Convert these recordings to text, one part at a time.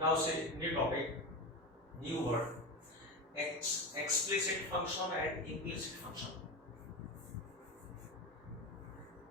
Now say new topic, new word, explicit function and implicit function.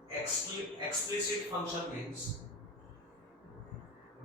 Explicit function means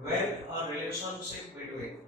when a relationship between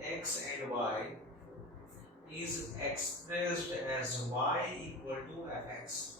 x and y is expressed as y equal to fx,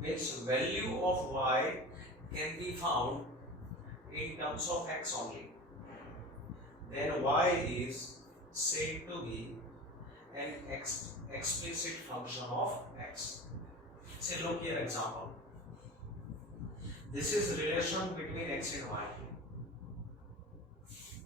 means value of y can be found in terms of x only, then y is said to be an explicit function of x. Say look here example. This is relation between x and y.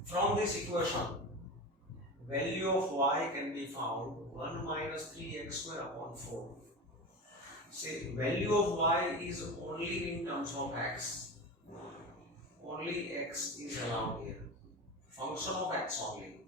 From this equation, value of y can be found 1 minus 3x square upon 4. Say value of y is only in terms of x. Only x is allowed here. Function of x only.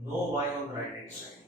No y on the right hand side.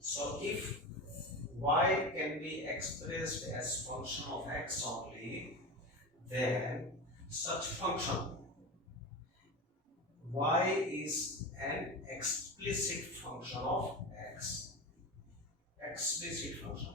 So if y can be expressed as function of x only, then such function y is an explicit function of x. Explicit function.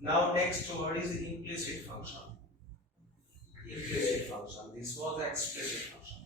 Now next word is implicit function. Implicit function. This was the explicit function.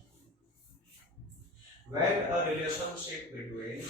When a relationship between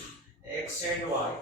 x and y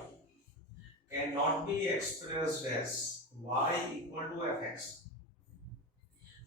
cannot be expressed as y equal to fx,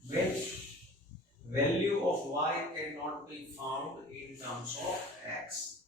when value of y cannot be found in terms of x,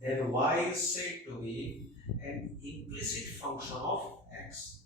then y is said to be an implicit function of x.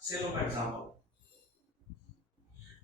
Say look example.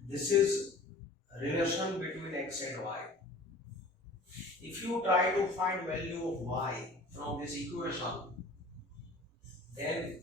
This is relation between x and y. If you try to find value of y from this equation, then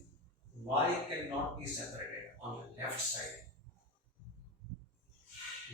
y cannot be separated on the left side.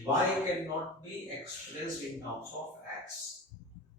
Y cannot be expressed in terms of x.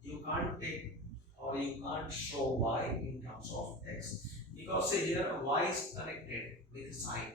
You can't take or you can't show y in terms of x, because say here y is connected with sine.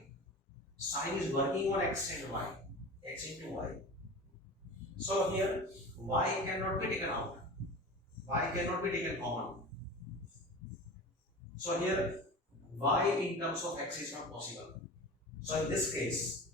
Sine is working on x and y, x into y. So here y cannot be taken out. Y cannot be taken common. So here y in terms of x is not possible. So in this case,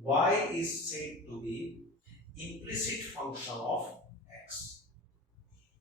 y is said to be implicit function of x.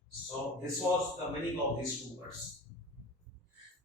So this was the meaning of these two words.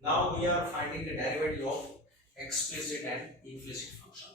Now we are finding the derivative of explicit and implicit function.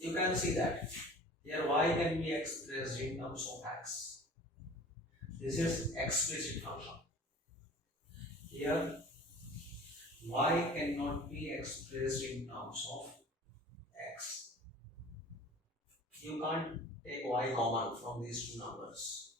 You can see that here y can be expressed in terms of x. This is explicit function. Here y cannot be expressed in terms of x. You can't take y common from these two numbers.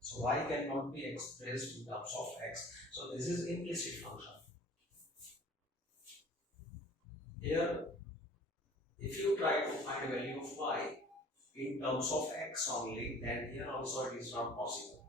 So y cannot be expressed in terms of x. So this is implicit function. Here, if you try to find value of y in terms of x only, then here also it is not possible.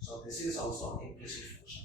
So this is also implicit function.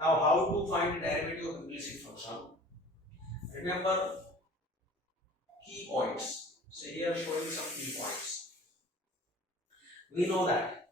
Now how to find the derivative of implicit function? Remember key points. So here showing some key points. We know that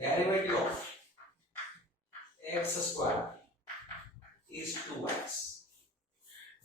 derivative of x square is 2x.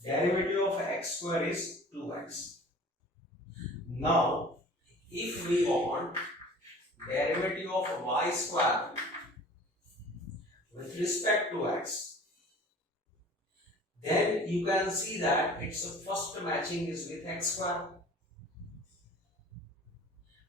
Derivative of x square is 2x. Now, if we want derivative of y square with respect to x, then you can see that its first matching is with x square.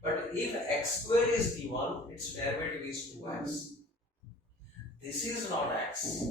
But if x square is given, its derivative is 2x. This is not x.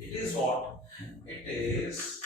It is what? It is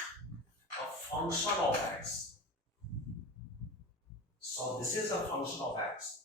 a function of x. So this is a function of x.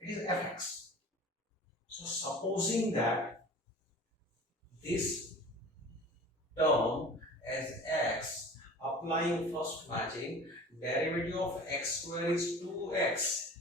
It is fx. So supposing that this term as x, applying first matching, derivative of x square is 2x.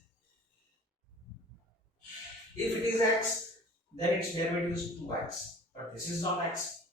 If it is x, then its derivative is 2x. But this is not x.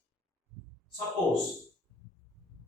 Suppose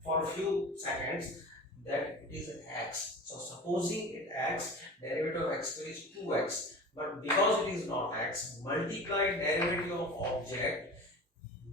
for a few seconds that it is x. So supposing it x, derivative of x square is 2x. But because it is not x, multiply derivative of object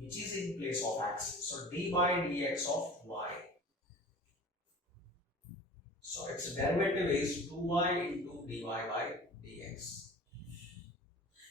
which is in place of x. So d by dx of y. So its derivative is 2y into dy by dx.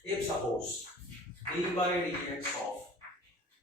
If suppose d by dx of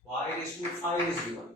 y is to 5 is given.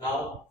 Now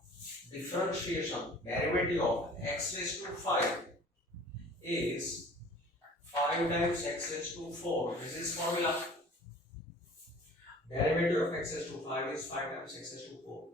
differentiation derivative of x raised to 5 is 5 times x raised to 4. This is formula. Derivative of x raised to 5 is 5 times x raised to 4.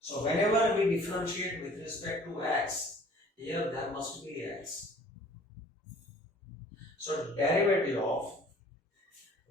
So whenever we differentiate with respect to x, here there must be x. So derivative of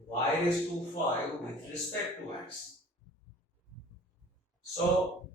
y raised to 5 with respect to x. So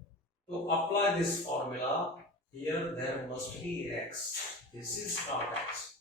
to apply this formula, here there must be x. This is not x.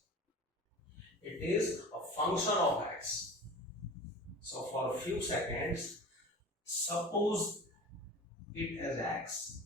It is a function of x. So for a few seconds, suppose it as x.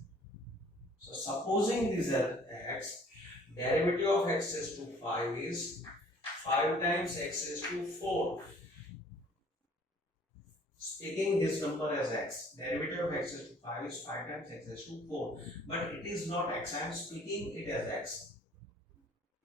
So supposing this as x, derivative of x raised to 5 is 5 times x raised to 4. Speaking this number as x, derivative of x raised to 5 is 5 times x raised to 4. But it is not x, I am speaking it as x.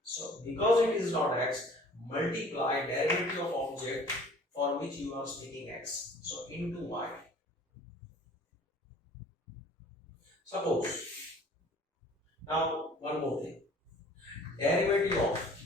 So because it is not x, multiply derivative of object for which you are speaking x. So into y. Suppose, now one more thing, derivative of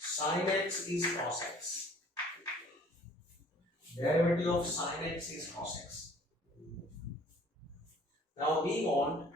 sin x is cos x. Derivative of sin x is cos x. Now we want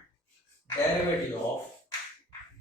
derivative of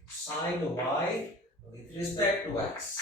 sin y with respect to x.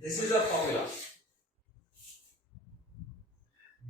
This is a formula.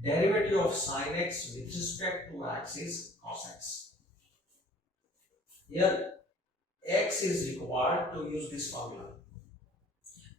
Derivative of sin x with respect to x is cos x. Here x is required to use this formula.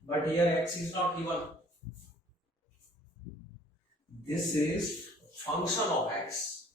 But here x is not given. This is function of x.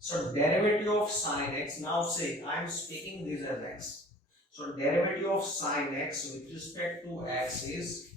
So derivative of sin x, now say I am speaking this as x. So derivative of sin x with respect to x is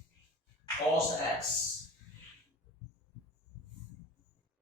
cos x.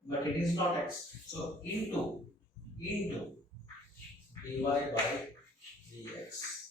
But it is not x. So into dy by dx.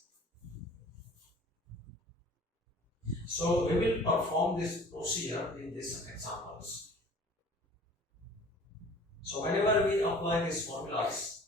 So we will perform this procedure in these examples. So whenever we apply these formulas,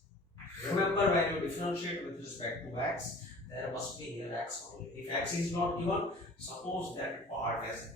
remember when you differentiate with respect to x, there must be here x only. If x is not given, suppose that part as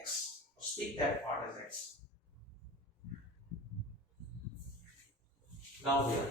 x. Speak that part as x. Now here,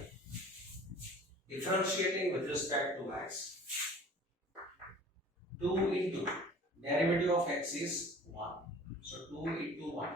differentiating with respect to x, 2 into derivative of x is 1. So 2 into 1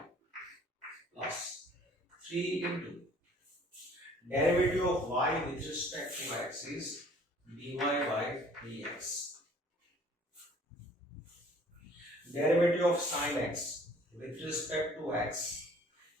plus 3 into derivative of y with respect to x is dy by dx. Derivative of sin x with respect to x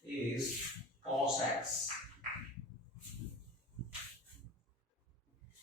is cos x.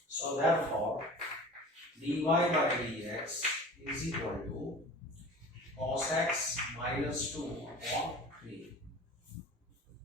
So therefore, dy by dx is equal to cos x minus 2 upon 3.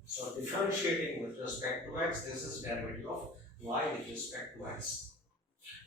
So differentiating with respect to x, this is derivative of y with respect to x.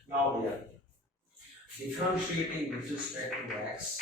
Now here, differentiating with respect to x,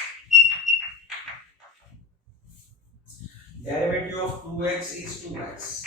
derivative of 2x is 2x.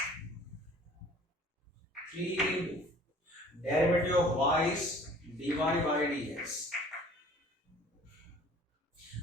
3 into derivative of y is dy by dx.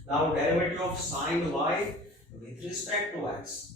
Now derivative of sin y with respect to x.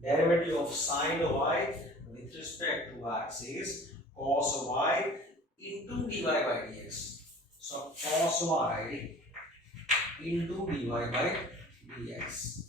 Derivative of sin y with respect to x is cos y into dy by dx. So cos y into dy by dx.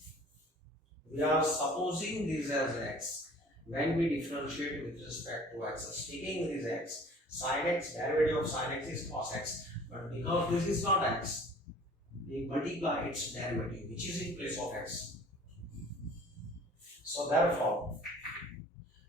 We are supposing this as x. When we differentiate with respect to x, speaking this x, sin x, derivative of sin x is cos x. But because this is not x, we multiply its derivative, which is in place of x. So therefore,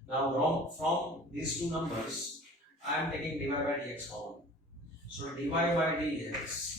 now from these two numbers, I am taking dy by dx common. So dy by dx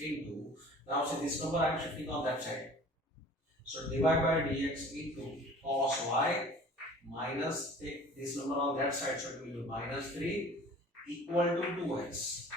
into, now see this number I am shifting on that side. So dy by dx into cos y minus, take this number on that side, so it will be minus 3 equal to 2x.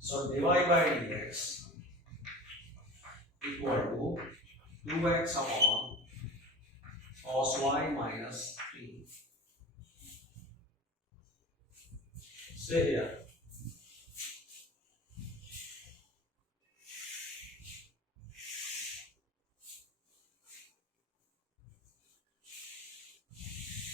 So dy by dx equal to 2x upon cos y minus 3. Say here,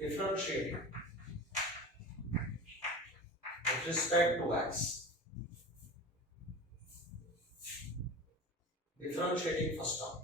differentiating with respect to x. Differentiating first term.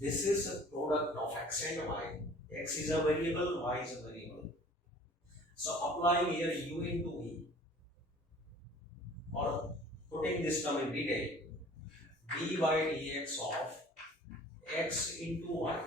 This is a product of x and y. X is a variable, y is a variable. So applying here u into v, or putting this term in detail, dy dx of x into y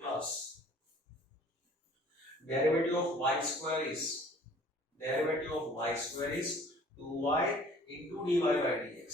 plus derivative of y square is 2y into dy by dx.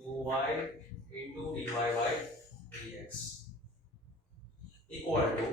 2y into dy by dx equal to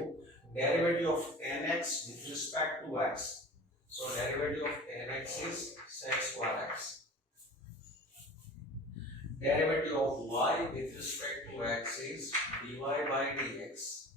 derivative of tan x with respect to x. So derivative of tan x is sec square x. Derivative of y with respect to x is dy by dx.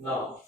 Now,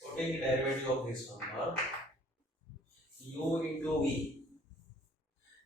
putting the derivative of this number, u into v,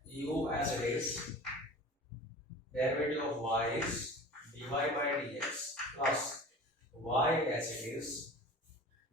u as it is, derivative of y is dy by dx plus y as it is,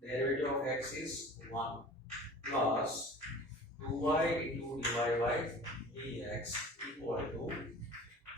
derivative of x is 1 plus 2y into dy by dx equal to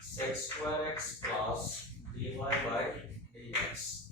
sec square x plus dy by dx.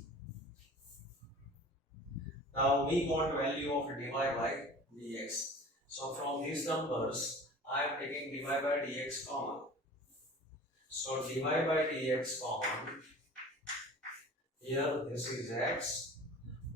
Now we want value of dy by dx. So from these numbers, I am taking dy by dx common. So dy by dx common, here this is x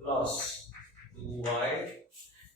plus 2y,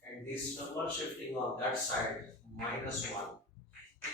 and this number shifting on that side minus 1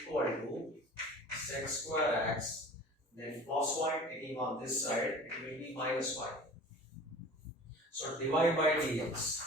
equal to sec square x, then plus y taking on this side, it will be minus y. So dy by dx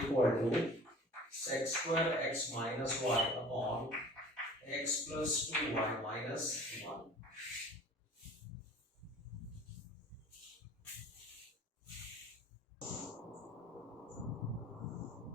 equal to sec square x minus y upon x plus 2y minus 1.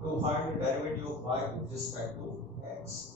To find the derivative of y with respect to x.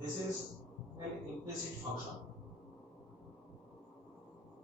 This is an implicit function.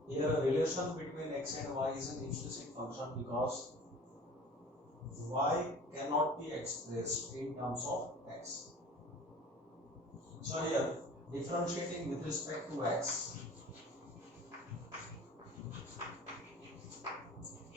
Here a relation between x and y is an implicit function because y cannot be expressed in terms of x. So here differentiating with respect to x.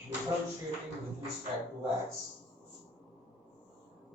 Differentiating with respect to x.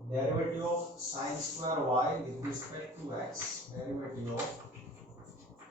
Derivative of sine square y with respect to x. Derivative of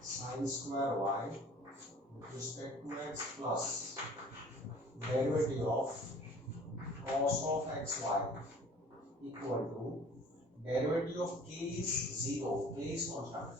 sine square y with respect to x plus derivative of cos of xy equal to derivative of k is 0, k is constant.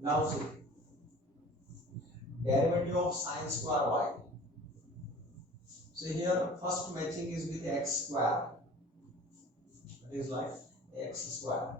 Now see, derivative of sine square y. So here first matching is with x square. It is like x square.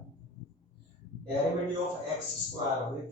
Derivative of x square with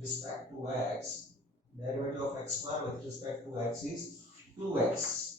respect to x. Derivative of x square with respect to x is 2x.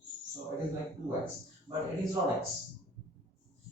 So it is like 2x, but it is not x.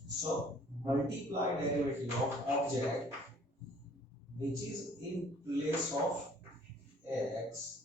So multiply derivative of object which is in place of x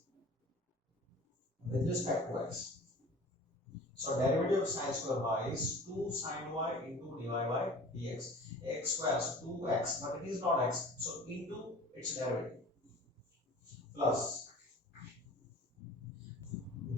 with respect to x. So derivative of sine square y is 2 sine y into dy by dx. X square is 2x, but it is not x. So into its derivative plus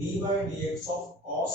d by dx of cos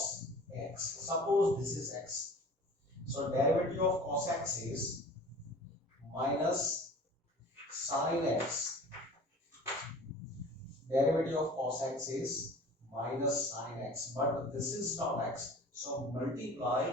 x. Suppose this is x. So derivative of cos x is minus sin x. Derivative of cos x is minus sin x. But this is not x. So multiply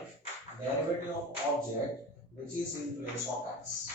derivative of object which is in place of x.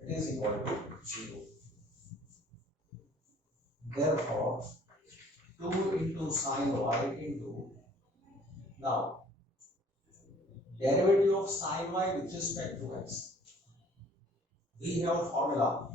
It is equal to 0. Therefore, 2 into sin y into, now derivative of sin y with respect to x. We have a formula.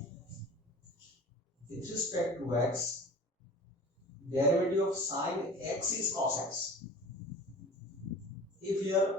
With respect to x, derivative of sin x is cos x. If here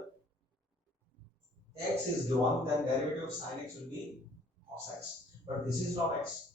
x is given, then derivative of sin x will be cos x. But this is not x.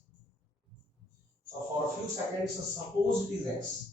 So for a few seconds, suppose it is x.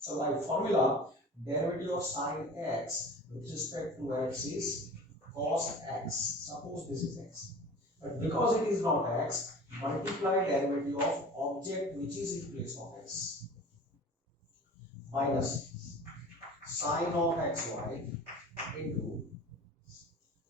So my formula, derivative of sin x with respect to x is cos x. Suppose this is x. But because it is not x, multiply derivative of object which is in place of x. Minus sin of xy into,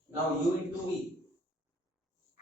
now u into v.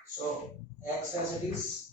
So x as it is,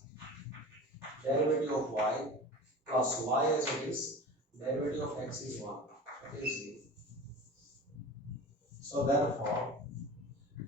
derivative of y, plus y as it is, derivative of x is 1. That is v. So therefore,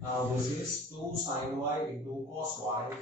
now this is 2 sin y into cos y,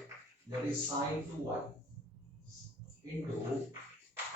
that is sin 2y, into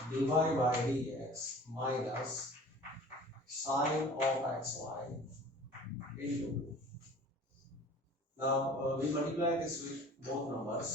dy by dx minus sin of xy into, now we multiply this with both numbers.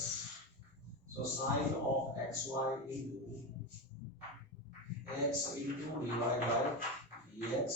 So sin of xy into x into dy by dx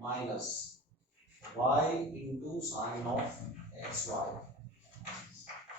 minus y into sin of xy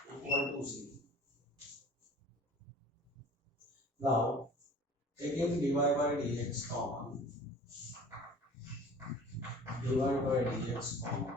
equal to 0. Now taking dy by dx common, dy by dx common,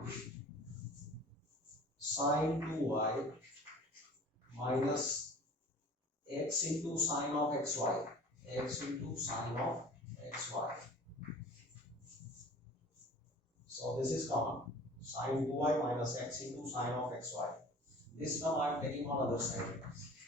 sin 2y minus x into sin of xy, x into sin of xy. So this is common, sin 2y minus x into sin of xy. This term I am taking on other side.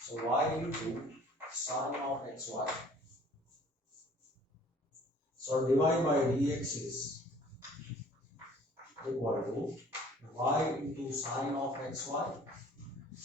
So y into sin of xy. So dy by dx is equal to y into sin of xy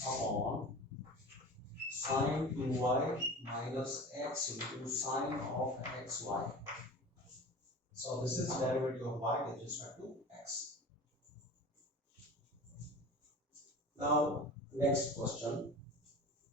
upon sin 2y minus x into sin of xy. So this is derivative of y with respect to x. Now next question,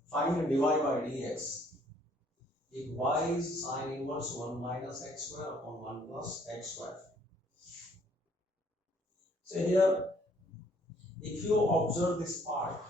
find dy by dx if y is sin inverse 1 minus x square upon 1 plus x square. So here, if you observe this part,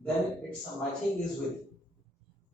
then its matching is with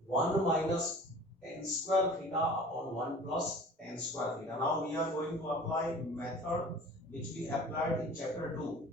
1 minus tan square theta upon 1 plus tan square theta. Now we are going to apply method which we applied in chapter 2,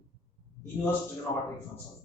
inverse trigonometric function.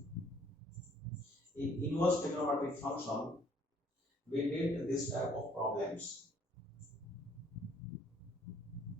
In inverse trigonometric function, we did this type of problems.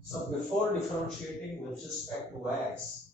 So before differentiating with respect to x,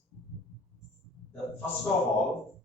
first of all,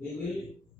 we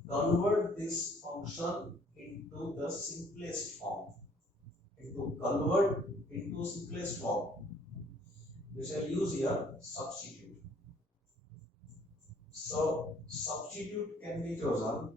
will convert this function into the simplest form. Simplest form. We shall use here substitute. So substitute can be chosen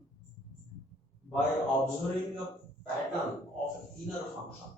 by observing a pattern of inner function.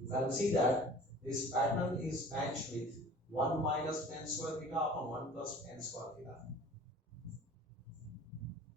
You can see that this pattern is matched with 1 minus tan square theta upon 1 plus tan square theta.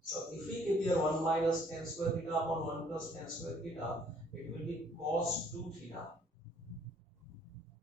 So if we compare 1 minus tan square theta upon 1 plus tan square theta, it will be cos 2 theta.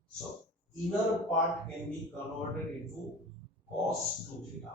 So inner part can be converted into cos 2 theta.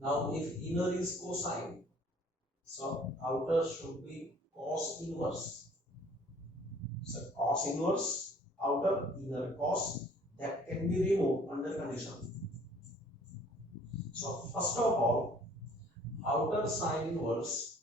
Now if inner is cosine, so outer should be cos inverse. So cos inverse, outer, inner cos, that can be removed under condition. So first of all, outer sine inverse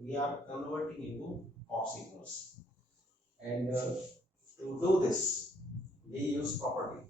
we are converting into cos inverse. And to do this, we use property.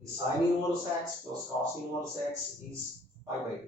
The sin inverse x plus cos inverse x is pi by 2.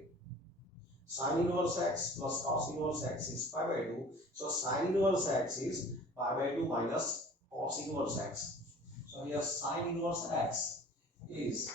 Sin inverse x plus cos inverse x is pi by 2. So sin inverse x is pi by 2 minus cos inverse x. So here sin inverse x is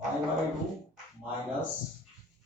pi by 2 minus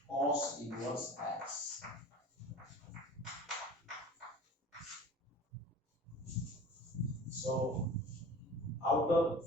cos inverse x. So outer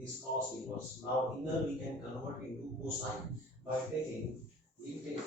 is cos inverse. Now inner we can convert into cosine by taking, we take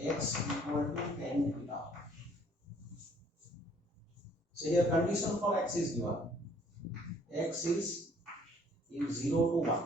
x equal to tan theta. So here condition for x is given. X is in 0 to 1.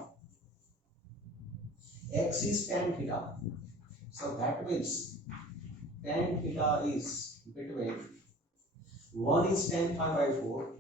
X is tan theta. So that means tan theta is between 1 is tan pi by 4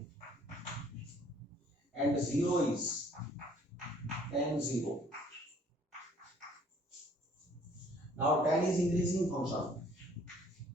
and 0 is tan 0. Now tan is increasing function.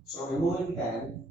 So removing tan,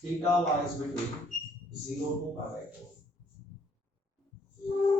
theta lies between 0 to pi by 4.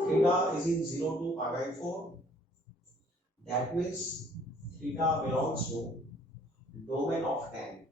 Theta is in 0 to pi by 4. That means theta belongs to domain of tan.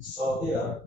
So here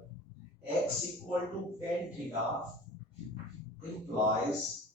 x equal to tan theta implies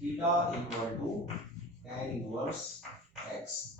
theta equal to tan inverse x.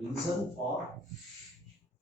Reason for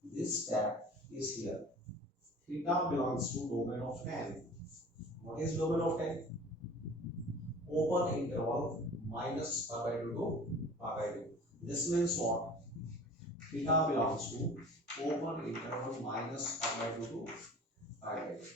this step is here. Theta belongs to domain of tan. What is domain of tan? Open interval minus pi by 2 to pi by 2. This means what? Theta belongs to open interval minus pi by 2 to pi by 2.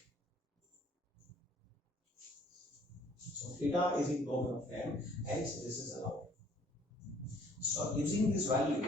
So theta is in domain of tan, hence this is allowed. So using this value,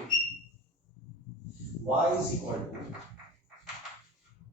y is equal to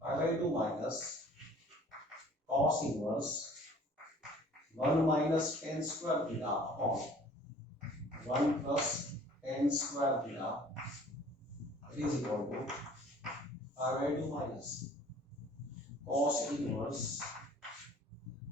pi by 2 minus cos inverse 1 minus tan square theta upon 1 plus tan square theta is equal to pi by 2 minus cos inverse.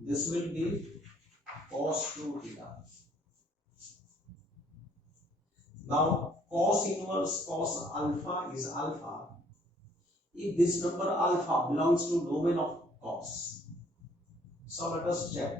This will be cos 2 theta. Now cos inverse cos alpha is alpha if this number alpha belongs to domain of cos. So let us check.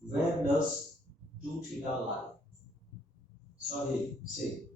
Where does 2 theta lie? So here, see,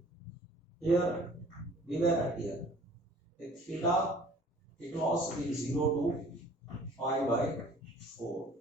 here we were at here. The theta, it was in 0 to pi by 4.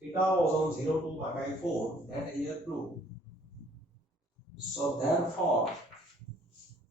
Theta was on 0 to pi by 4, that here too. So therefore,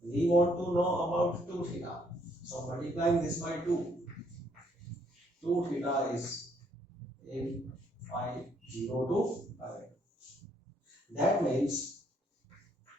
we want to know about 2 theta. So multiplying this by 2, 2 theta is in pi 0 to pi. That means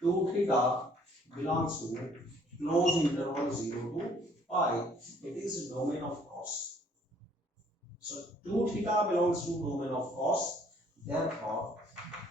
2 theta belongs to closed interval 0 to pi. It is domain of cos. So 2 theta belongs to domain of cos. Therefore,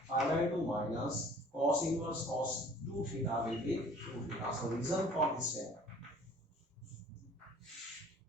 pi by 2 minus cos inverse cos 2 theta will be 2 theta. So reason for this step.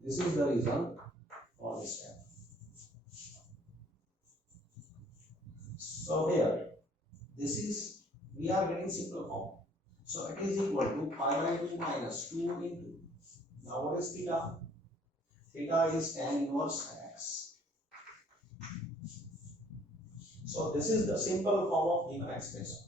This is the reason for this step. So here, this is, we are getting simple form. So it is equal to pi by 2 minus 2 into. Now what is theta? Theta is tan inverse x. So this is the simple form of given expression.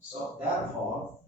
So therefore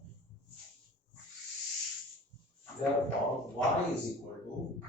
y is equal to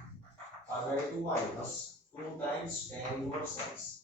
pi by 2 minus 2 times tan inverse x.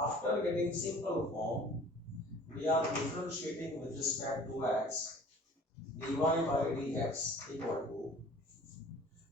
After getting simple form, we are differentiating with respect to x. Dy by dx equal to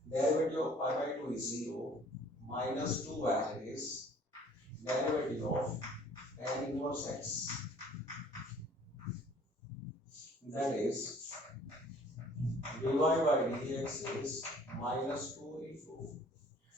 derivative of pi by 2 is 0 minus 2 as it is derivative of tan inverse x. That is dy by dx is minus 2 into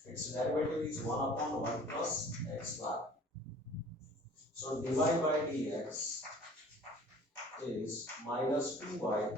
its derivative is 1 upon 1 plus x square. So dy by dx is minus 2y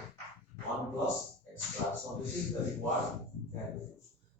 1 plus x square. So this is the required value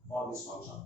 for this function.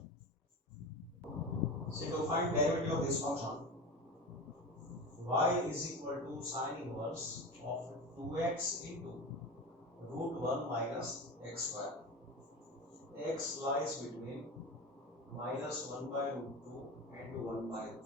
So to find derivative of this function, y is equal to sine inverse of 2x into root 1 minus x square. X lies between minus 1 by root 2 and 1 by root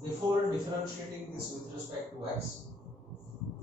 2. Before differentiating this with respect to x,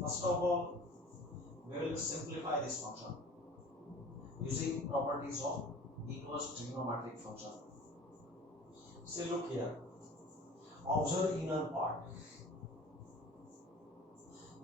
first of all, we will simplify this function using properties of inverse trigonometric function. So look here, observe inner part.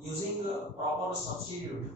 Using a proper substitute,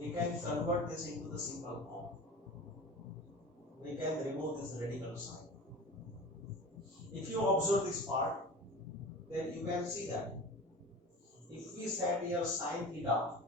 we can convert this into the simple form. We can remove this radical sign. If you observe this part, then you can see that if we set here sine theta,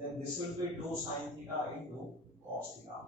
then this will be 2 sine theta into cos theta.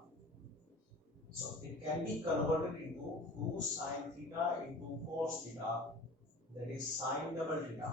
So it can be converted into 2 sine theta into cos theta, that is sine double theta.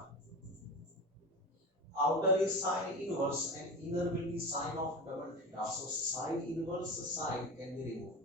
Outer is sine inverse and inner will be sine of double theta. So sine inverse sine can be removed.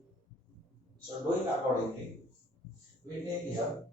So doing accordingly, we take here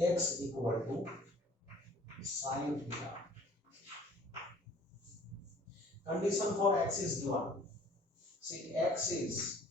x equal to sine theta. Condition for x is given. See, x is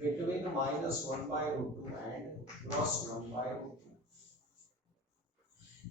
between minus 1 by root 2 and plus 1 by root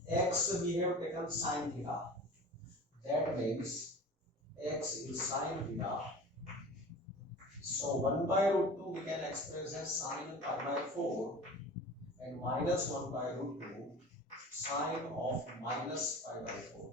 2. X we have taken sine theta. That means x is sine theta. So 1 by root 2 we can express as sine pi by 4 and minus 1 by root 2 sine of minus pi by 4.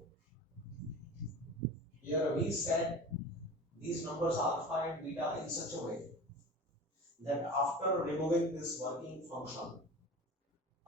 Here we said these numbers alpha and beta in such a way that after removing this working function,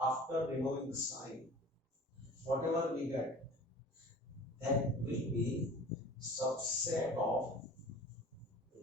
after removing the sign, whatever we get, that will be subset of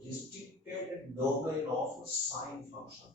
restricted domain of sine function.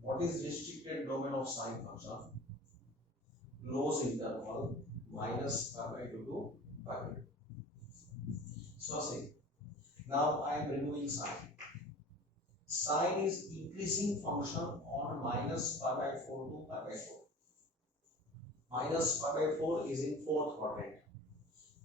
What is restricted domain of sine function? Closed interval minus pi by 2 to pi by 2. So see, now I am removing sine. Sine is increasing function on minus pi by 4 to pi by 4. Minus pi by 4 is in fourth quadrant.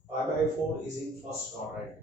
Pi by 4 is in first quadrant.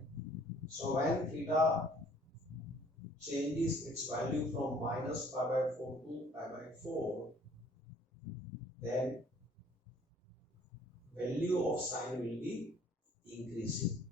So when theta changes its value from minus pi by 4 to pi by 4, then value of sine will be increasing.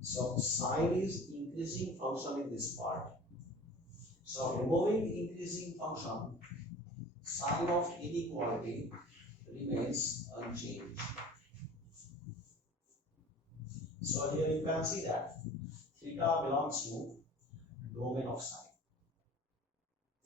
So sine is increasing function in this part. So removing increasing function, sign of inequality remains unchanged. So here you can see that theta belongs to domain of sine.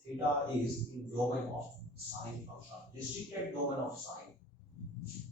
Theta is in domain of sine function, restricted domain of sine.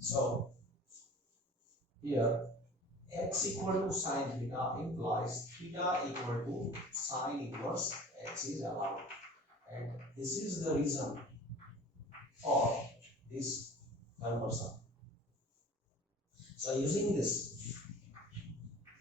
So here x equal to sine theta implies theta equal to sine inverse x is allowed, and this is the reason for this conversion. So using this,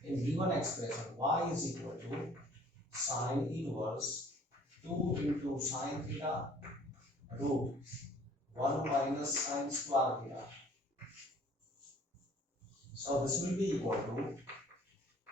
in given expression y is equal to sine inverse 2 into sine theta root 1 minus sine square theta. So this will be equal to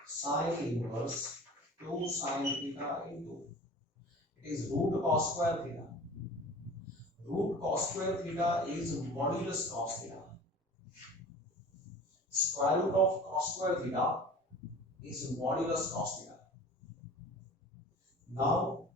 sine inverse 2 sine theta into, it is root cos square theta. Root cos square theta is modulus cos theta. Square root of cos square theta is modulus cos theta. Now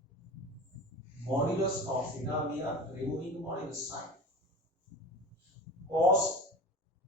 modulus cos theta, we are removing modulus sign. Cos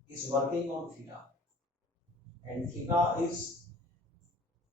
is working on theta, and theta is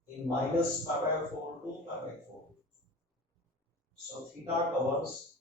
in minus pi by 4 to pi by 4. So theta covers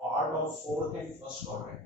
part of fourth and first quadrant,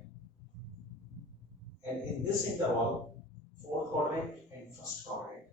and in this interval, fourth quadrant and first quadrant,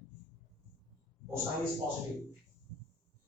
cosine is positive.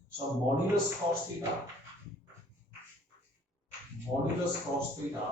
So modulus cos theta modulus cos theta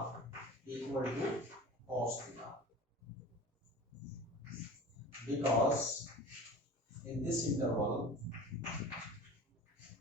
equal to cos theta, because in this interval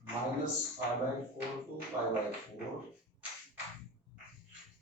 minus pi by 4 to pi by 4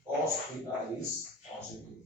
cos theta is positive.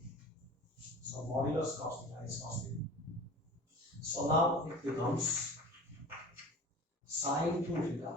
So modulus cos theta is positive. So now it becomes sin 2 theta.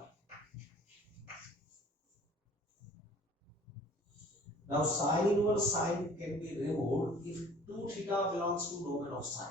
Now sin inverse sin can be removed if 2 theta belongs to domain of sin.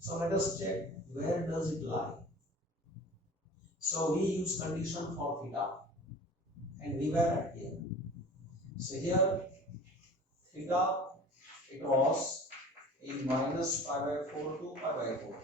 So let us check where does it lie. So we use condition for theta and we were at here. So here theta, it was in minus pi by 4 to pi by 4.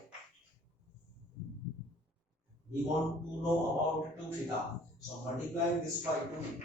We want to know about 2 theta. So multiplying this by 2.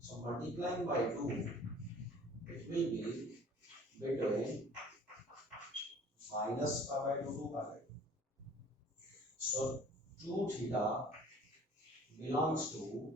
So multiplying by 2, it will be between minus pi by 2 to pi by 2. So 2 theta belongs to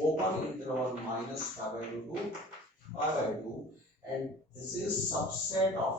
open interval minus pi by 2 to pi by 2, and this is subset of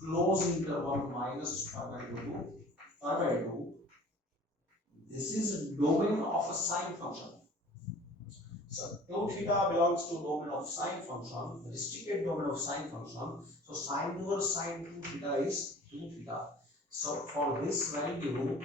closed interval minus pi by 2 to pi by 2. This is domain of a sine function. So 2 theta belongs to domain of sine function, restricted domain of sine function. So sine inverse sine 2 theta is 2 theta. So for this value,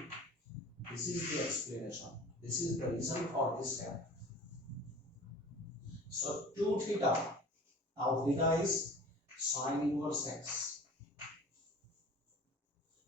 this is the explanation. This is the reason for this step. So 2 theta, now theta is sine inverse x.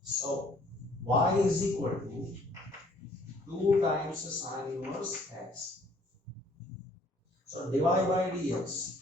So y is equal to 2 times sine inverse x. So dy by dx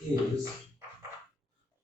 is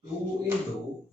2 into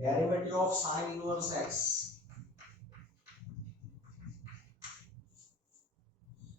derivative of sine inverse x.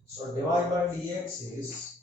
So dy by dx is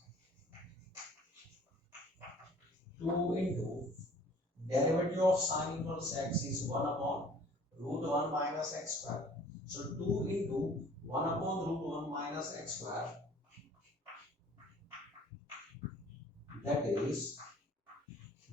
2 into derivative of sine inverse x is 1 upon root 1 minus x square. So 2 into 1 upon root 1 minus x square, that is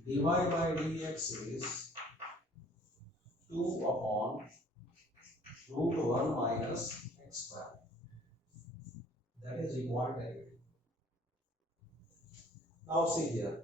dy by dx is 2 upon root 1 minus x square. That is required derivative. Now see here,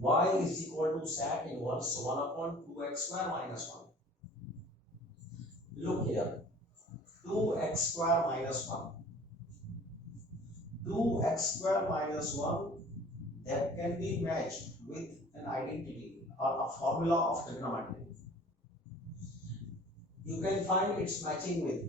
y is equal to sec inverse 1 upon 2x square minus 1. Look here, 2x square minus 1. 2x square minus 1, that can be matched with an identity or a formula of trigonometry. You can find its matching with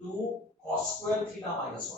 2 cos square theta minus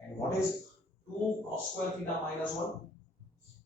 1. And what is 2 cos square theta minus 1?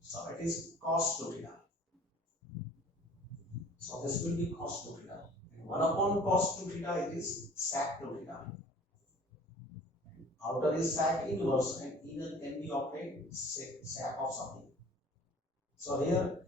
So it is cos 2 theta. So this will be cos 2 theta. And 1 upon cos 2 theta, it is sec 2 theta. Outer is sec inverse and inner can be obtained sec of something. So here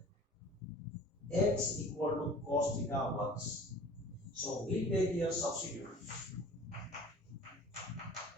x equal to cos theta works. So we take here substitute.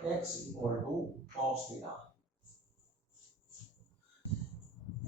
X equal to cos theta.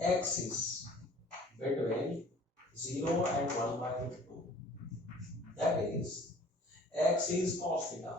X is between 0 and 1 by 2. That is, x is cos theta.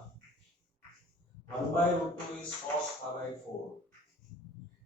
1 by root 2 is cos pi by 4.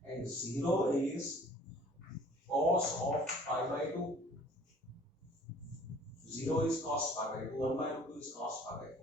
And 0 is cos of pi by 2. 0 is cos pi by 2. 1 by root 2 is cos pi by 4.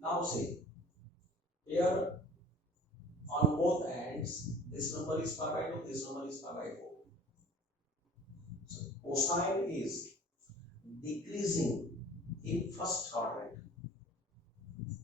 Now see, here on both ends, this number is pi by 2, this number is pi by 4. So cosine is decreasing in first quadrant.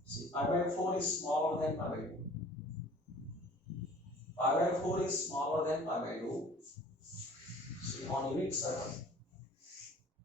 See, pi by 4 is smaller than pi by 2. Pi by 4 is smaller than pi by 2. See, on unit circle,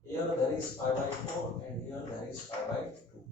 here there is pi by 4 and here there is pi by 2.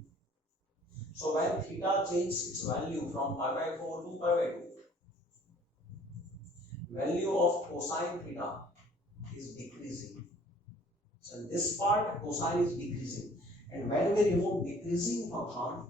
So when theta changes its value from pi by 4 to pi by 2, value of cosine theta is decreasing. So in this part, cosine is decreasing. And when we remove decreasing function,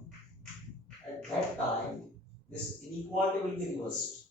At that time, this inequality will be reversed.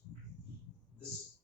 This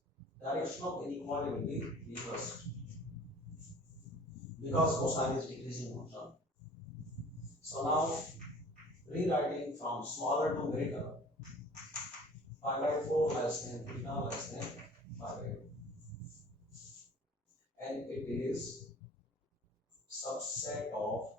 direction of inequality will be reversed because cosine is decreasing function. So now, rewriting from smaller to greater, pi by 4 less than theta less than pi by 2. And it is subset of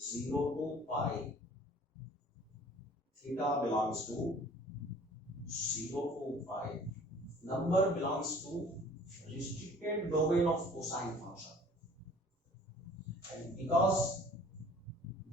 0 to pi. Theta belongs to 0 to pi. Number belongs to restricted domain of cosine function. And because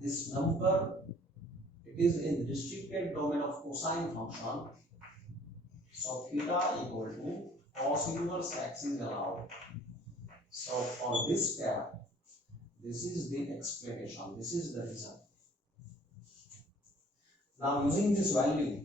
this number, it is in restricted domain of cosine function, so theta equal to cos inverse x is allowed. So for this step, this is the explanation, this is the result. Now using this value,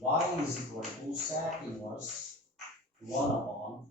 y is equal to sec inverse 1 upon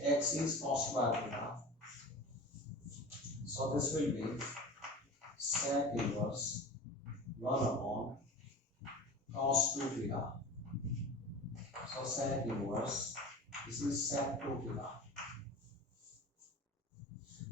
x is cos square theta. So this will be sec inverse 1 upon cos 2 theta. So sec inverse, this is sec 2 theta.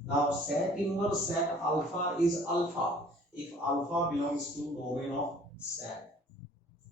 Now sec inverse sec alpha is alpha if alpha belongs to domain of sec.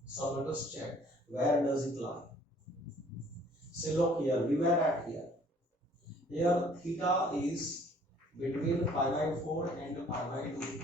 So let us check where does it lie. So look here, we were at here. Here theta is between pi by 4 and pi by 2.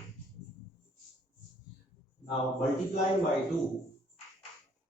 Now multiplying by 2,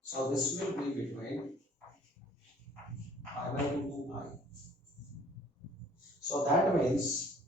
so this will be between pi by 2 to pi. So that means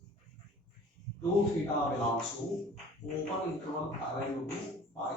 2 theta belongs to open interval pi by 2 to pi.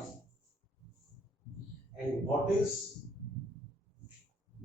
And what is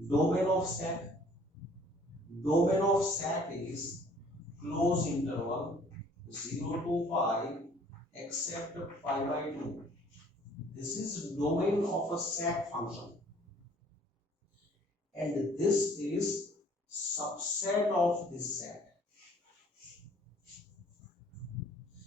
domain of sec? Domain of sec is closed interval 0 to pi except pi by 2. This is domain of a sec function. And this is subset of this set.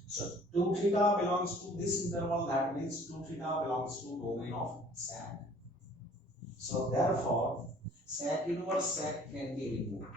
So 2 theta belongs to this interval, that means 2 theta belongs to domain of sec. So therefore, sec inverse sec can be removed.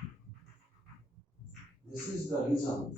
This is the reason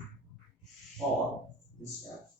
for this step.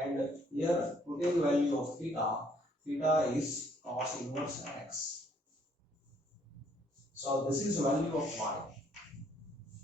And here putting value of theta, theta is cos inverse x. So this is value of y,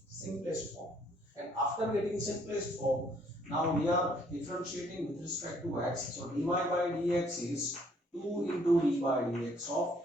simplest form. And after getting simplest form, now we are differentiating with respect to x. So dy by dx is 2 into d by dx of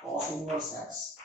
cos inverse x.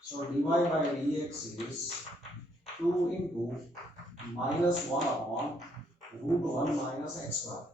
So dy by dx is 2 into minus 1 upon root 1 minus x square.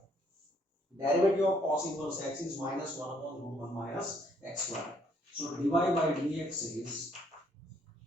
Derivative of cos inverse x is minus 1 upon root 1 minus x square. So dy by dx is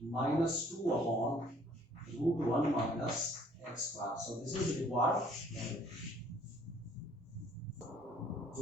minus 2 upon root 1 minus x square. So this is required.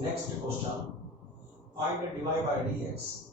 Next question. Find the dy by dx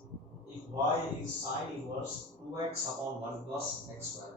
if y is sine inverse 2x upon 1 plus x square.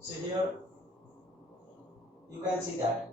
So here you can see that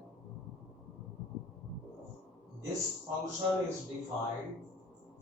this function is defined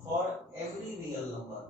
for every real number.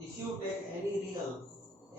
If you take any real,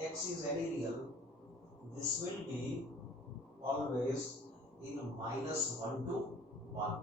x is any real, this will be always in minus 1 to 1.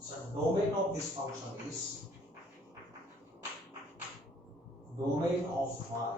So domain of this function is, domain of y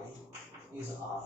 is R.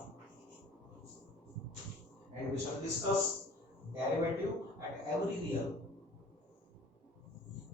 And we shall discuss derivative at every real.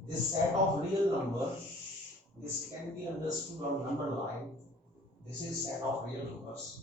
This set of real numbers, this can be understood on number line. This is set of real numbers.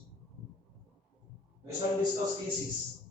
We shall discuss cases.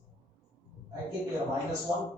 I keep here minus 1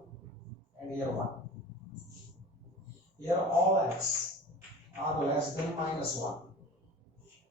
and here 1. Here all x are less than minus 1.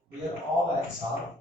Here all x are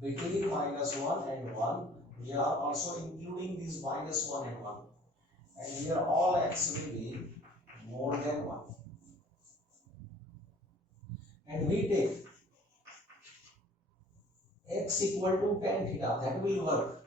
between minus 1 and 1. We are also including these minus 1 and 1. And here all x will be more than 1. And we take x equal to tan theta, that will work.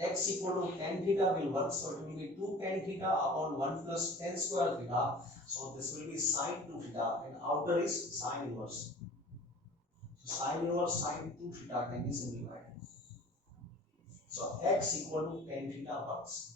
x equal to tan theta will work, so it will be 2 tan theta upon 1 plus tan square theta. So this will be sin 2 theta, and outer is sin inverse. So sin inverse sin 2 theta can be simplified. So x equal to tan theta works.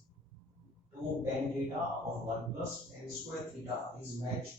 2 tan theta upon 1 plus tan square theta is matched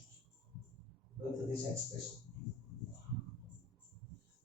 with this expression.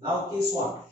Now case 1.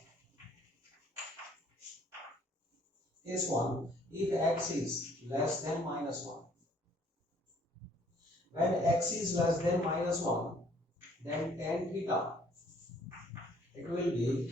Case 1, if x is less than minus 1. When x is less than minus 1, then tan theta, it will be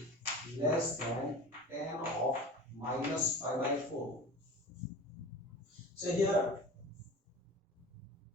less than tan of minus pi by 4. So here,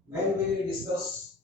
when we discuss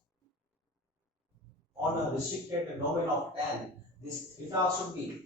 on a restricted domain of tan, this theta should be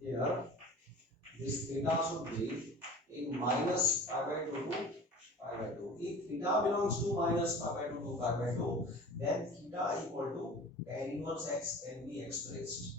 here, this theta should be in minus pi by 2 to pi by 2. If theta belongs to minus pi by 2 to pi by 2, then theta equal to tan inverse x can be expressed.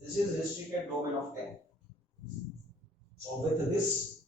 This is restricted domain of tan. So with this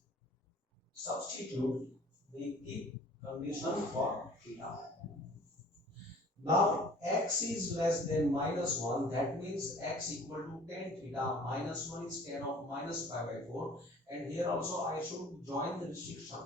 substitute, we keep condition for theta. Now x is less than minus 1, that means x equal to tan theta, minus 1 is tan of minus pi by 4, and here also I should join the restriction.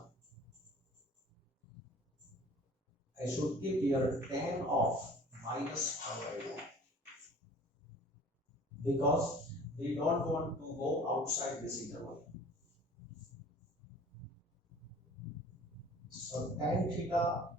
I should keep here tan of minus pi by 4, because we don't want to go outside this interval. So tan theta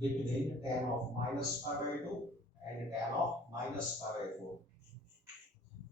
between tan of minus pi by 2 and tan of minus pi by 4.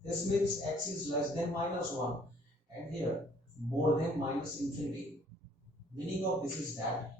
This means x is less than minus 1, and here more than minus infinity. Meaning of this is that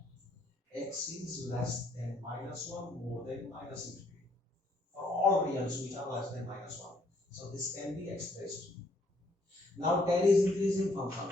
x is less than minus 1, more than minus infinity, for all reals which are less than minus 1. So this can be expressed. Now tan is increasing function.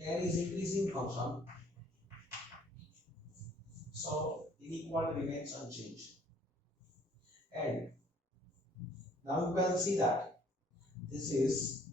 Tan is increasing function. So inequality remains unchanged. And now you can see that this is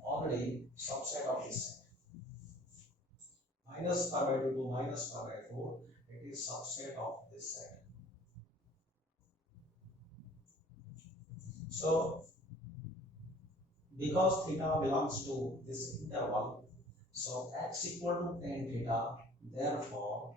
already subset of this set. Minus pi by 2 to minus pi by 4, it is subset of this set. So because theta belongs to this interval, so x equal to tan theta, therefore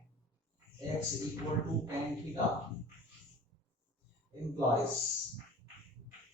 x equal to tan theta implies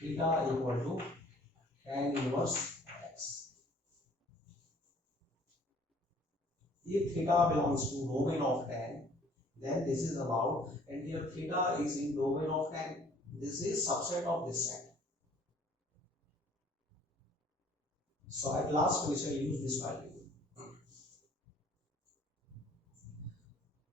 theta equal to tan inverse x. If theta belongs to domain of tan, then this is allowed, and here theta is in domain of tan. This is subset of this set. So at last we shall use this value.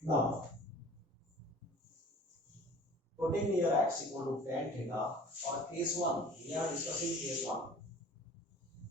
Now, putting here x equal to tan theta, for case 1, we are discussing case 1.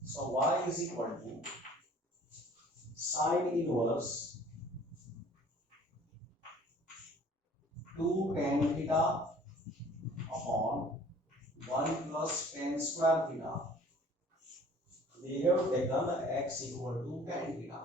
So y is equal to sin inverse 2 tan theta upon 1 plus tan square theta. We have taken x equal to tan theta.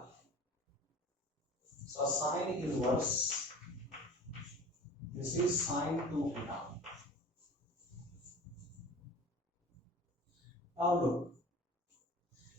So sin inverse, this is sin 2 theta. Now look,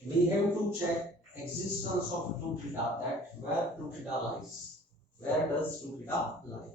we have to check existence of 2 theta, that where 2 theta lies. Where does 2 theta lie?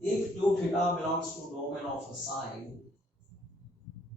If 2 theta belongs to domain of a sine,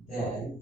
then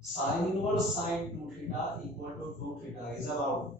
sin inverse sin 2 theta equal to 2 theta is allowed.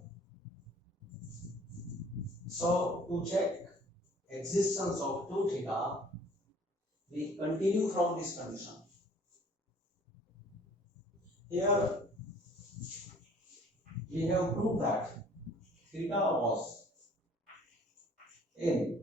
So to check existence of 2 theta, we continue from this condition. Here we have proved that theta was in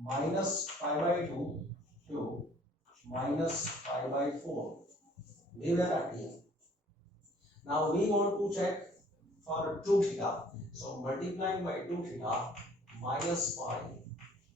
minus pi by 2 to minus pi by 4. We were at here. Now we want to check for 2 theta. So multiplying by 2 theta minus pi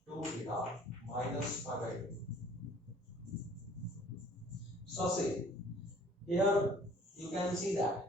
2 theta minus pi by 2. So see, here you can see that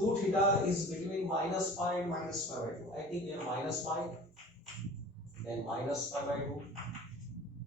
2 theta is between minus pi and minus pi by 2. I think here minus pi, then minus pi by 2,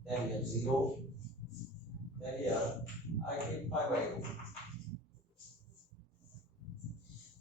then here 0, then here I take pi by 2.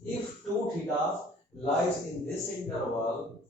If 2 theta lies in this interval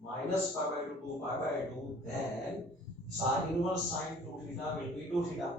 minus pi by 2 to pi by 2, then sin inverse sin 2 theta will be 2 theta.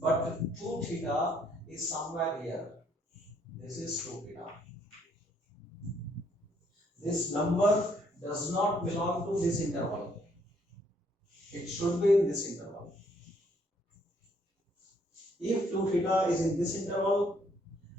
But 2 theta is somewhere here. This is 2 theta. This number does not belong to this interval. It should be in this interval. If 2 theta is in this interval,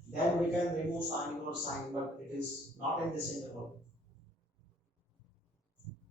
then we can remove sin inverse sin, but it is not in this interval.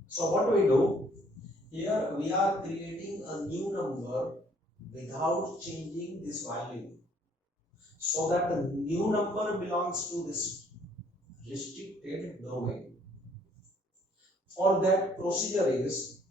So what do we do? Here we are creating a new number without changing this value, so that the new number belongs to this restricted domain. For that, procedure is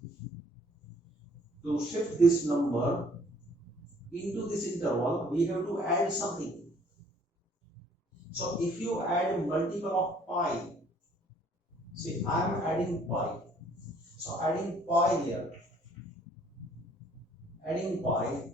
to shift this number into this interval. We have to add something. So if you add a multiple of pi, see, I am adding pi. So adding pi here, adding pi,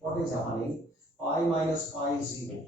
what is happening? Pi minus pi is 0,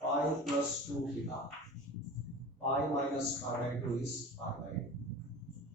pi plus 2 theta, pi minus pi by 2 is pi by 2.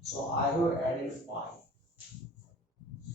So I have added pi.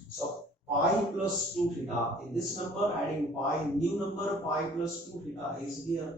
So pi plus 2 theta, in this number adding pi, new number pi plus 2 theta is here.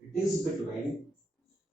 It is between,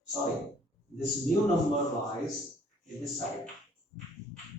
sorry, this new number lies in this side.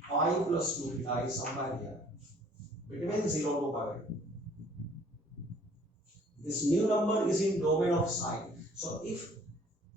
Pi plus 2 theta is somewhere here, between 0 to pi by 2. This new number is in domain of sine. So if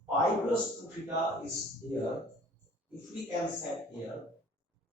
pi plus 2 theta is here, if we can set here,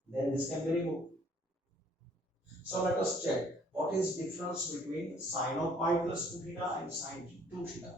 then this can be removed. So let us check what is difference between sine of pi plus 2 theta and sine 2 theta.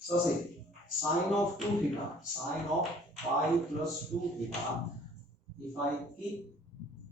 So see, sine of 2 theta, sine of pi plus 2 theta, if I keep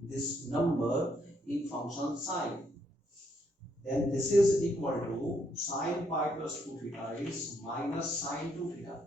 this number in function sine, then this is equal to sine pi plus 2 theta is minus sine 2 theta.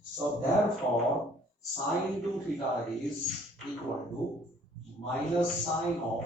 So therefore, sine 2 theta is equal to minus sine of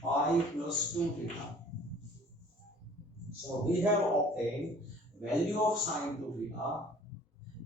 pi plus 2 theta. So we have obtained value of sine 2 theta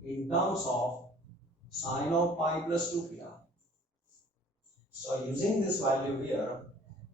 in terms of sine of pi plus 2 theta. So using this value here,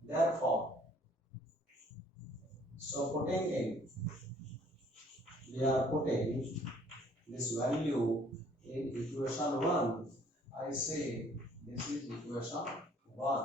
therefore, so putting in, we are putting this value in equation 1. I say this is equation 1.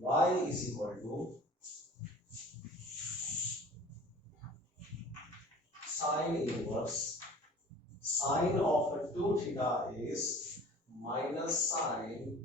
Y is equal to sine inverse, sine of 2 theta is minus sine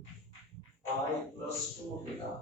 pi plus 2 theta.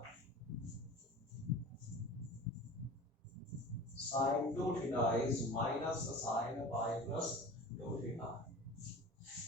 Sine 2 theta is minus sine pi plus 2 theta.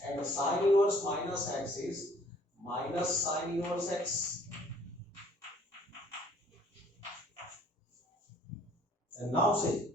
And sine inverse minus x is minus sine inverse x. And now see,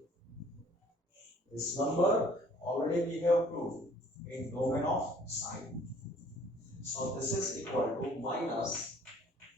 this number already we have proved in domain of sine. So this is equal to minus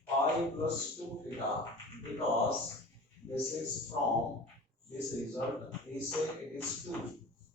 pi plus 2 theta, because this is from this result, we say it is 2.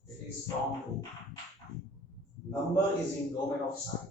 It is from 2. Number is in domain of sine.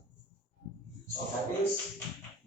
So that is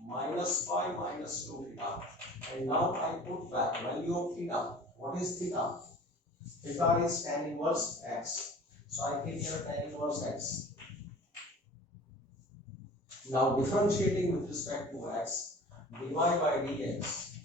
minus pi minus 2 theta. And now I put back value of theta. What is theta? Theta is tan inverse x. So I take here tan inverse x. Now differentiating with respect to x, dy by dx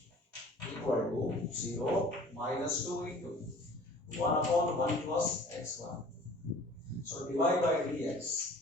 equal to 0 minus 2 into 1 upon 1 plus x1. So dy by dx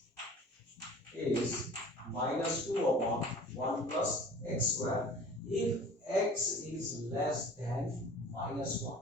is minus 2 upon 1 plus x square if x is less than minus 1.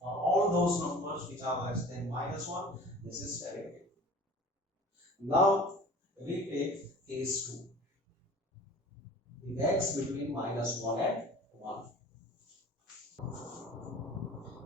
For all those numbers which are less than minus 1, this is derivative. Now we take case 2. If x between minus 1 and 1.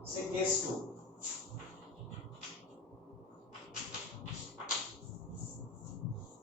Say case 2.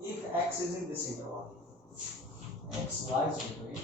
If x is in this interval, x lies between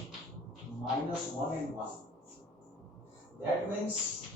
minus 1 and 1. That means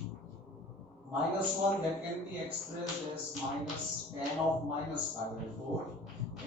minus 1 that can be expressed as minus tan of minus pi by 4.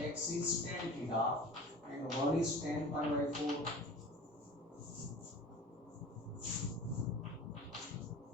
X is tan theta and 1 is tan pi by 4.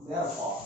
Therefore,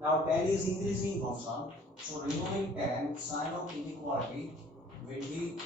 now tan is increasing function, so removing tan, sign of inequality will be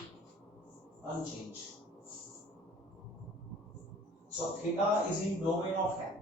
unchanged. So theta is in domain of tan.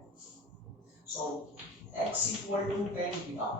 So x equal to tan theta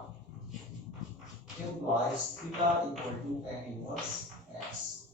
implies theta equal to tan inverse x.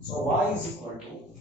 So y is equal to,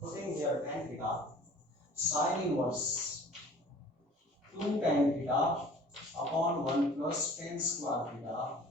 putting here tan theta, sin inverse 2 tan theta upon 1 plus tan square theta,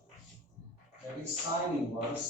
that is sin inverse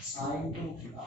sin 2 theta.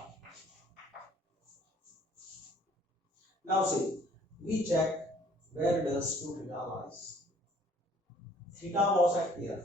Now see, we check where does 2 theta lies. Theta was at here.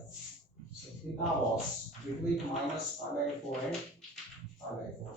So theta was between minus pi by 4 and pi by 4.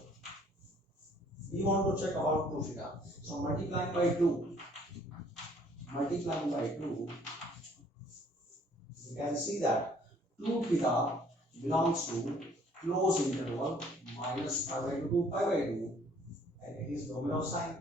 We want to check about 2 theta. So multiplying by 2, you can see that 2 theta belongs to closed interval minus pi by 2 to pi by 2, and it is domain of sine.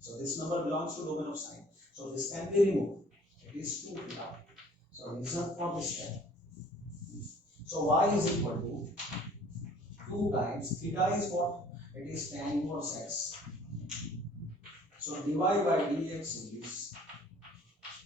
So this number belongs to domain of sine. So this can be removed. It is 2 theta. So reason for this step. So y is equal to 2 times theta is what? It is tan inverse x. So dy by dx is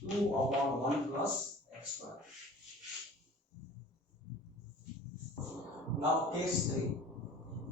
2 upon 1 plus x square. Now case 3.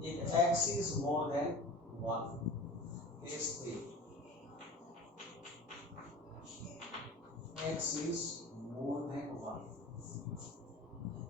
If x is more than 1. Case 3. X is more than 1.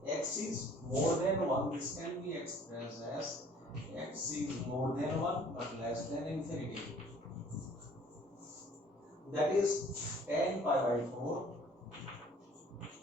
X is more than 1. This can be expressed as x is more than 1 but less than infinity. That is tan pi by 4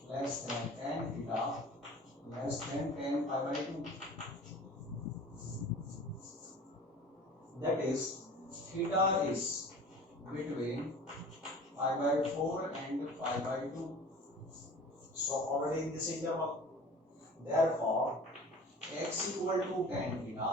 less than tan theta less than tan pi by 2. That is theta is between pi by 4 and pi by 2. So already in this interval. Therefore, x equal to tan theta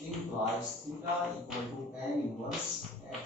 implies theta equal to tan inverse x.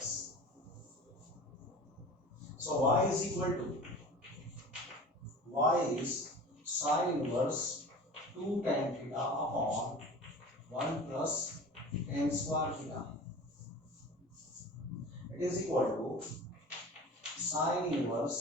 So y is equal to, y is sin inverse 2 tan theta upon 1 plus tan square theta. It is equal to sin inverse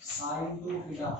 sin 2 theta.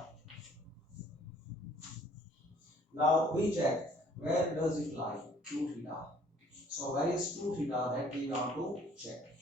Now we check where does it lie, 2 theta. So where is 2 theta that we want to check.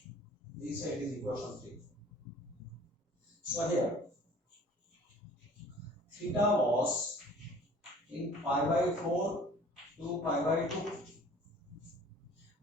We say it is equation 3. So here theta was in pi by 4 to pi by 2.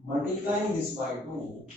Multiplying this by 2,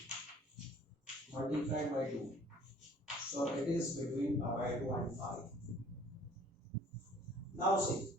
multiplied by 2. So it is between pi by 2 and 5. Now see,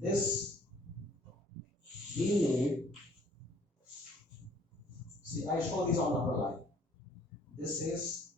this we need, see I show this on number line. This is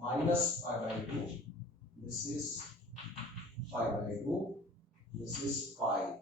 minus pi by 2, this is pi by 2, this is pi,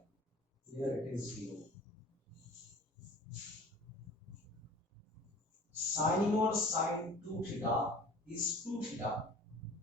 here it is 0. Sin inverse sin 2 theta is 2 theta.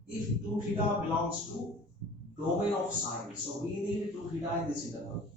If 2 theta belongs to domain of sine, so we need 2 theta in this interval.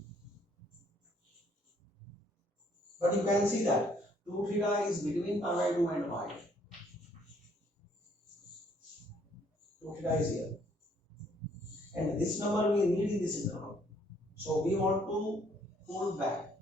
But you can see that 2 theta is between pi by 2 and pi. 2 theta is here. And this number we need in this interval. So we want to pull back.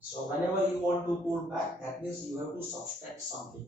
So whenever you want to pull back, that means you have to subtract something.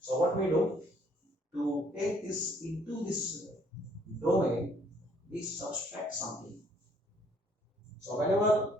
So what we do, to take this into this domain, we subtract something. So whenever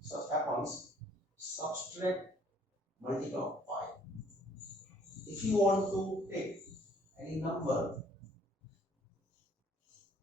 such happens, subtract multiple of pi. If you want to take any number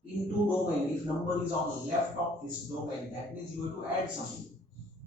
into domain, if number is on the left of this domain, that means you have to add something.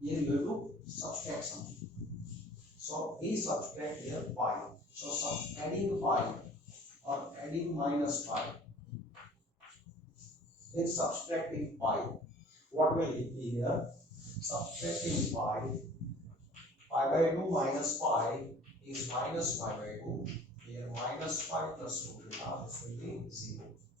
Here you have to subtract something. So we subtract here pi. So adding pi or adding minus pi with subtracting pi. What will it be here? Subtracting pi. Pi by 2 minus pi is minus pi by 2. Here minus pi plus 2 theta, this will be 0.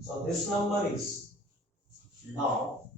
So this number is now,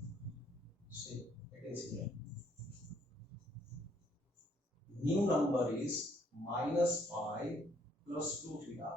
see, it is here. New number is minus pi plus 2 theta.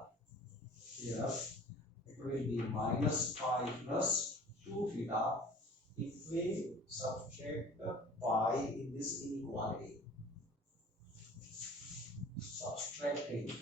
Here it will be minus pi plus 2 theta if we subtract pi in this inequality. Subtracting pi.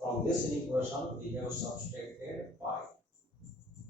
From this equation we have subtracted pi.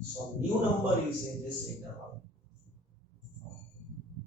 So new number is in this interval.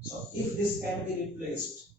So if this can be replaced,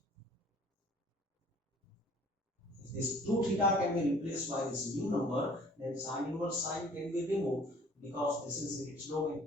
if this 2 theta can be replaced by this new number, then sine inverse sine can be removed because this is its domain.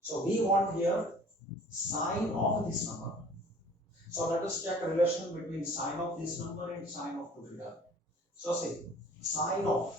So we want here sine of this number. So let us check a relation between sine of this number and sine of 2 theta. So say sine of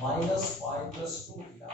minus pi plus 2 theta.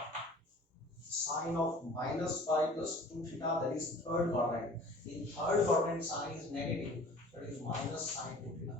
Sine of minus pi plus 2 theta, that is third quadrant. In third quadrant, sine is negative, that is minus sine 2 theta.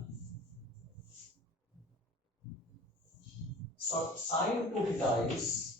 So sine 2 theta is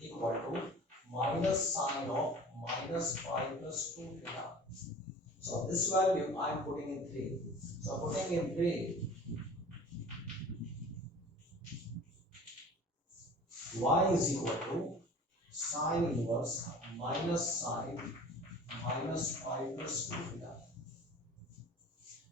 equal to minus sine of minus pi plus 2 theta. So this value I am putting in 3. So putting in 3, y is equal to sine inverse minus sine minus pi plus 2 theta.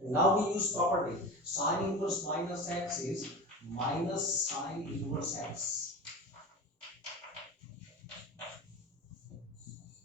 Now we use property. Sine inverse minus x is minus sine inverse x.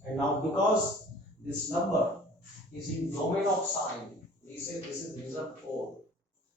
And now because this number is in domain of sine, we say this is result 4.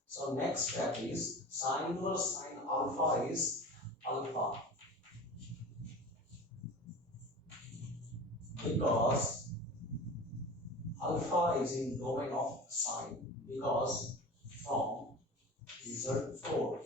So next step is sine inverse sine alpha is alpha. Because alpha is in domain of sine, because from result 4,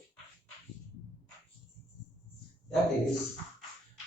that is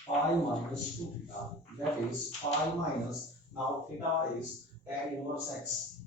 pi minus 2 theta, that is pi minus, now theta is tan inverse x,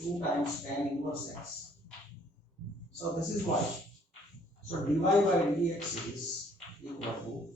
2 times tan inverse x. So this is why. So dy by dx is equal to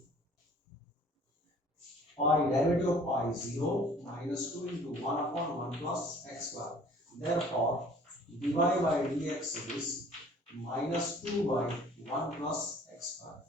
pi, derivative of pi is 0 minus 2 into 1 upon 1 plus x square. Therefore, dy by dx is minus 2 by 1 plus x square.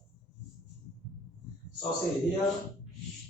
So say here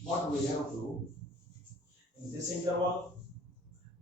what we have to, in this interval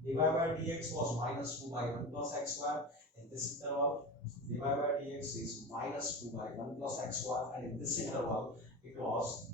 dy by dx was minus 2 by 1 plus x square. In this interval dy by dx is minus 2 by 1 plus x square, and in this interval it was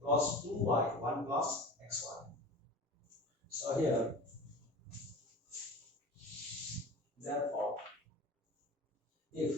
plus 2 by 1 plus x square. So here, therefore, if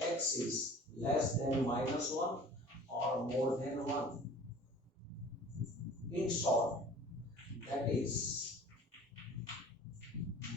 x is less than minus 1 or more than 1, in short, that is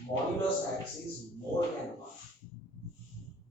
modulus x is more than 1,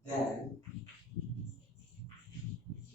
then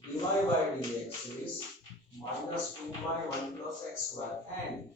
dy by dx is minus 2 by 1 plus x square, and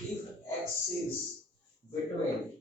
if x is between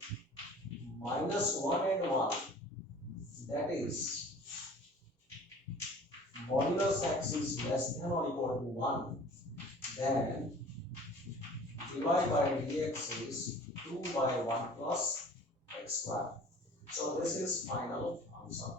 minus 1 and 1, that is modulus x is less than or equal to 1, then dy by dx is 2 by 1 plus x square. So this is final answer.